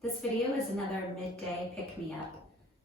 This video is another midday pick-me-up,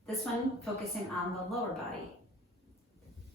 this one focusing on the lower body.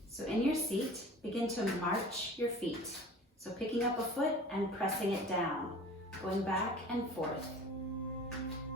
So in your seat, begin to march your feet. So picking up a foot and pressing it down, going back and forth.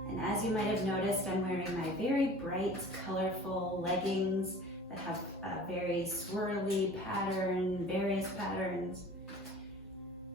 And as you might have noticed, I'm wearing my very bright, colorful leggings that have a very swirly pattern, various patterns.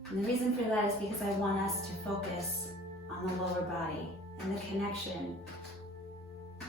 And the reason for that is because I want us to focus on the lower body and the connection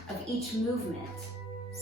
of each movement.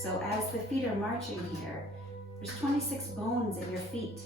So as the feet are marching here, there's 26 bones in your feet.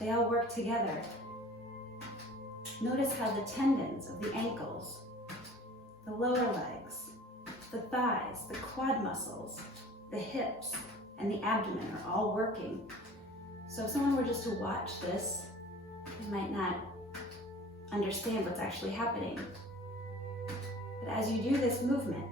They all work together. Notice how the tendons of the ankles, the lower legs, the thighs, the quad muscles, the hips, and the abdomen are all working. So if someone were just to watch this, they might not understand what's actually happening. But as you do this movement,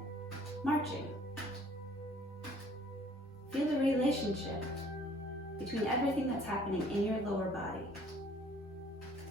marching, feel the relationship between everything that's happening in your lower body.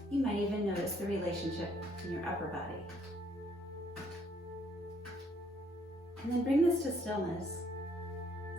You might even notice the relationship in your upper body. And then bring this to stillness.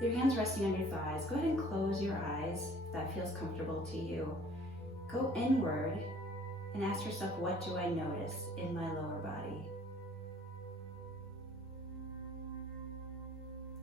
With your hands resting on your thighs, go ahead and close your eyes if that feels comfortable to you. Go inward and ask yourself, what do I notice in my lower body?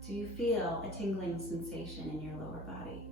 Do you feel a tingling sensation in your lower body?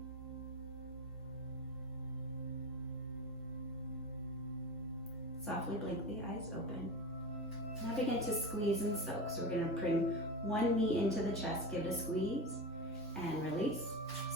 Softly blink the eyes open. Now begin to squeeze and soak. So we're going to bring one knee into the chest, give it a squeeze and release,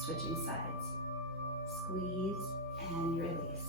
switching sides. Squeeze and release.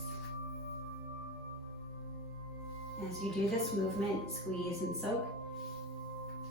As you do this movement, squeeze and soak,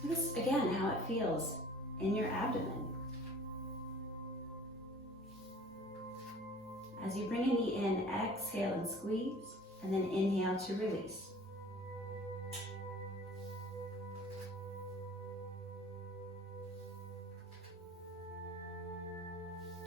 notice again how it feels in your abdomen. As you bring a knee in, exhale and squeeze, and then inhale to release.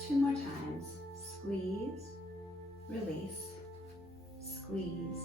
Two more times. Squeeze, release, squeeze,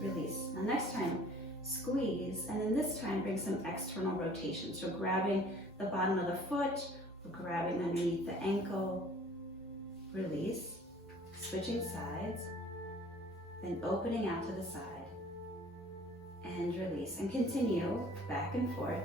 release. Now next time, squeeze, and then this time bring some external rotation. So grabbing the bottom of the foot, or grabbing underneath the ankle, release, switching sides, then opening out to the side, and release. And continue back and forth,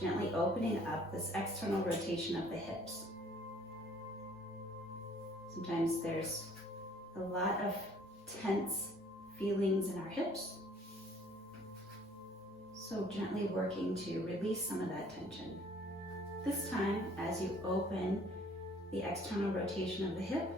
gently opening up this external rotation of the hips. Sometimes there's a lot of tense feelings in our hips. So gently working to release some of that tension. This time, as you open the external rotation of the hip,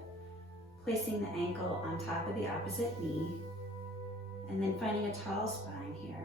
placing the ankle on top of the opposite knee, and then finding a tall spine here.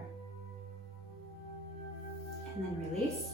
And then release,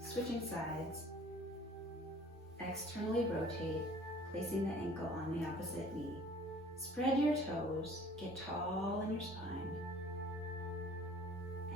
switching sides, externally rotate, placing the ankle on the opposite knee. Spread your toes, get tall in your spine,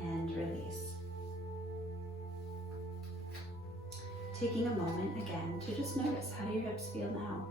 and release. Taking a moment again to just notice, how do your hips feel now?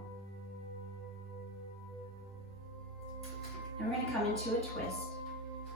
And we're going to come into a twist.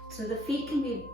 So the feet can be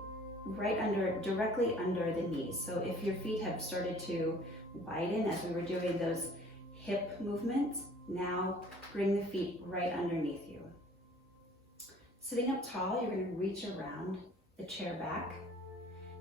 directly under the knees. So if your feet have started to widen as we were doing those hip movements, now bring the feet right underneath you. Sitting up tall, you're going to reach around the chair back,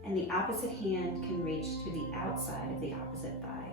and the opposite hand can reach to the outside of the opposite thigh.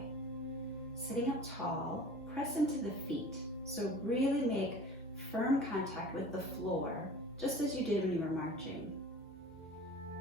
Sitting up tall, press into the feet. So really make firm contact with the floor, just as you did when you were marching.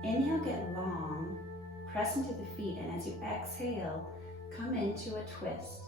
Inhale, get long, press into the feet, and as you exhale, come into a twist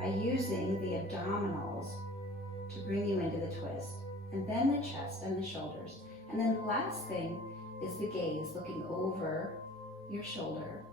by using the abdominals to bring you into the twist, and then the chest and the shoulders. And then the last thing is the gaze, looking over your shoulder.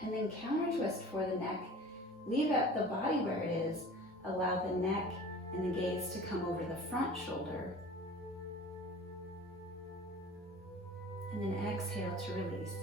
And then counter twist for the neck. Leave out the body where it is. Allow the neck and the gaze to come over the front shoulder. And then exhale to release.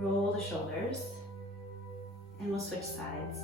Roll the shoulders, and we'll switch sides.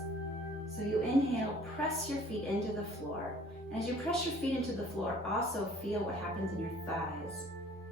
So you inhale, press your feet into the floor. And as you press your feet into the floor, also feel what happens in your thighs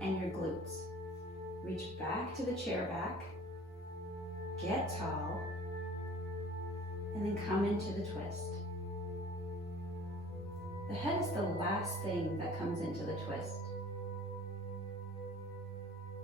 and your glutes. Reach back to the chair back, get tall, and then come into the twist. The head is the last thing that comes into the twist.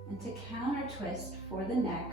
And to counter twist for the neck,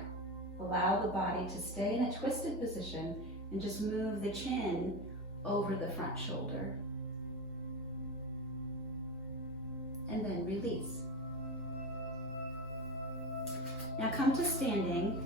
allow the body to stay in a twisted position and just move the chin over the front shoulder. And then release. Now come to standing,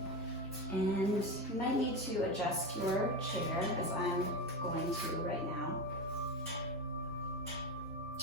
and you might need to adjust your chair as I'm going to right now.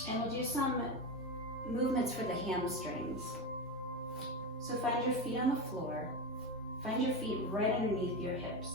And we'll do some movements for the hamstrings. So find your feet on the floor. Find your feet right underneath your hips.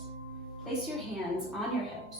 Place your hands on your hips.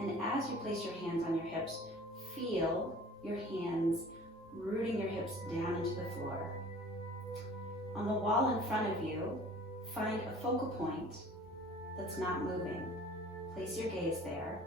And as you place your hands on your hips, feel your hands rooting your hips down into the floor. On the wall in front of you, find a focal point that's not moving. Place your gaze there,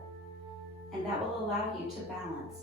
and that will allow you to balance.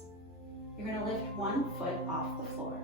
You're going to lift one foot off the floor.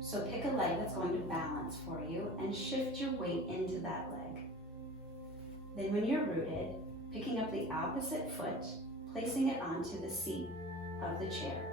So pick a leg that's going to balance for you and shift your weight into that leg. Then when you're rooted, picking up the opposite foot, placing it onto the seat of the chair.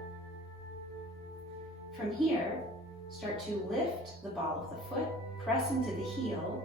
From here, start to lift the ball of the foot, press into the heel,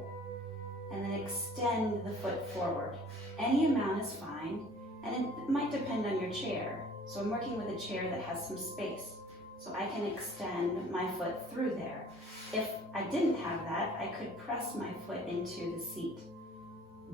and then extend the foot forward. Any amount is fine, and it might depend on your chair. So I'm working with a chair that has some space, so I can extend my foot through there. If I didn't have that, I could press my foot into the seat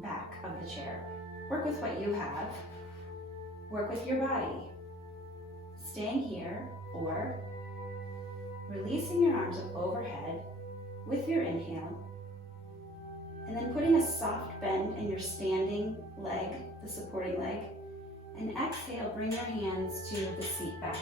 back of the chair. Work with what you have. Work with your body. Staying here, or releasing your arms up overhead with your inhale, and then putting a soft bend in your standing leg, the supporting leg, and exhale, bring your hands to the seat back.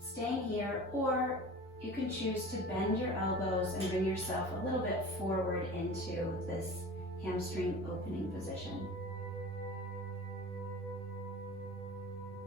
Staying here, or you can choose to bend your elbows and bring yourself a little bit forward into this hamstring opening position.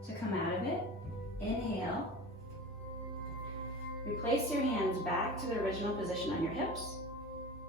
To come out of it, inhale. Replace your hands back to the original position on your hips.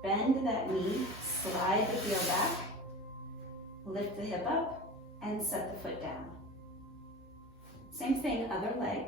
Bend that knee, slide the heel back, lift the hip up, and set the foot down. Same thing, other leg.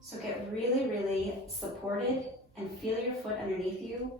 So get really, really supported and feel your foot underneath you.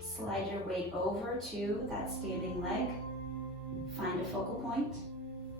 Slide your weight over to that standing leg. Find a focal point.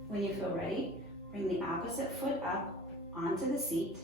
When you feel ready, bring the opposite foot up onto the seat.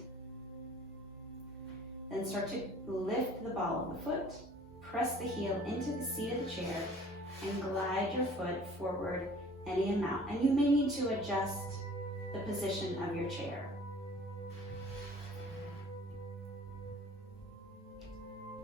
Then start to lift the ball of the foot. Press the heel into the seat of the chair and glide your foot forward any amount. And you may need to adjust the position of your chair.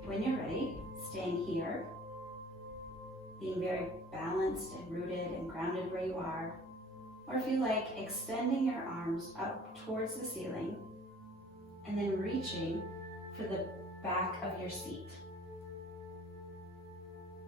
When you're ready, staying here, being very balanced and rooted and grounded where you are, or if you like, extending your arms up towards the ceiling and then reaching for the back of your seat.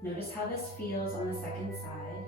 Notice how this feels on the second side.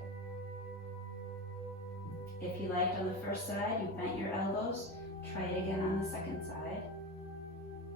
If you liked on the first side, you bent your elbows, try it again on the second side.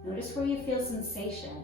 Notice where you feel sensation.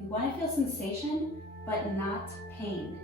You want to feel sensation, but not pain.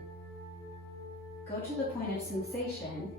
Go to the point of sensation.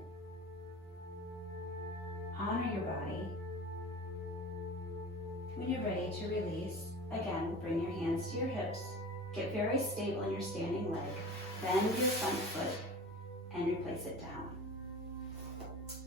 Honor your body. When you're ready to release, again, bring your hands to your hips. Get very stable in your standing leg. Bend your front foot and replace it down.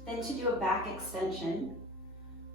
Then to do a back extension,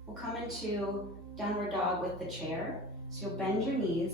we'll come into downward dog with the chair. So you'll bend your knees,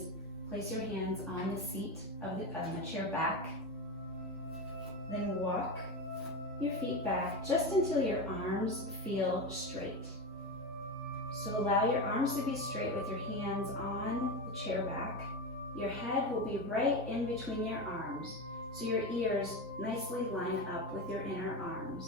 place your hands on the seat of the chair back. Then walk your feet back just until your arms feel straight. So allow your arms to be straight with your hands on the chair back. Your head will be right in between your arms, so your ears nicely line up with your inner arms.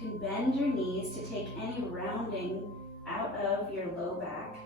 You can bend your knees to take any rounding out of your low back.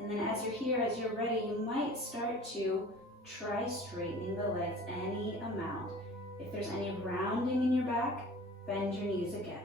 And then as you're here, as you're ready, you might start to try straightening the legs any amount. If there's any rounding in your back, bend your knees again.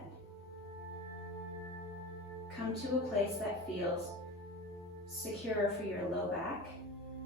come to a place that feels secure for your low back,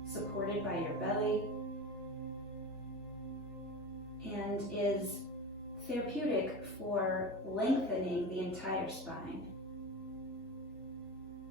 supported by your belly, and is therapeutic for lengthening the entire spine.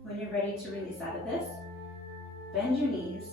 When you're ready to release out of this, bend your knees,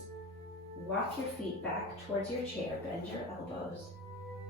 walk your feet back towards your chair, bend your elbows,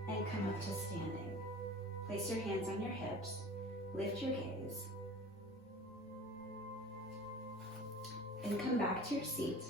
and come up to standing. Place your hands on your hips, lift your gaze, and come back to your seat.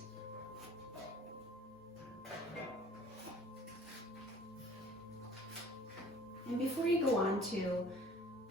And before you go on to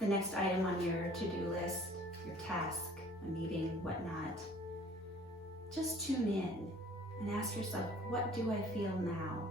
the next item on your to-do list, your task, a meeting, whatnot, just tune in and ask yourself, what do I feel now?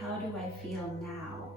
How do I feel now?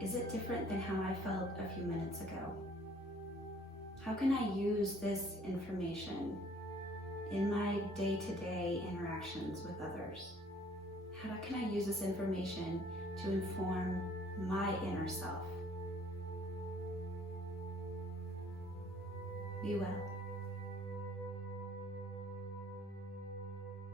Is it different than how I felt a few minutes ago? How can I use this information in my day-to-day interactions with others? How can I use this information to inform my inner self? Be well.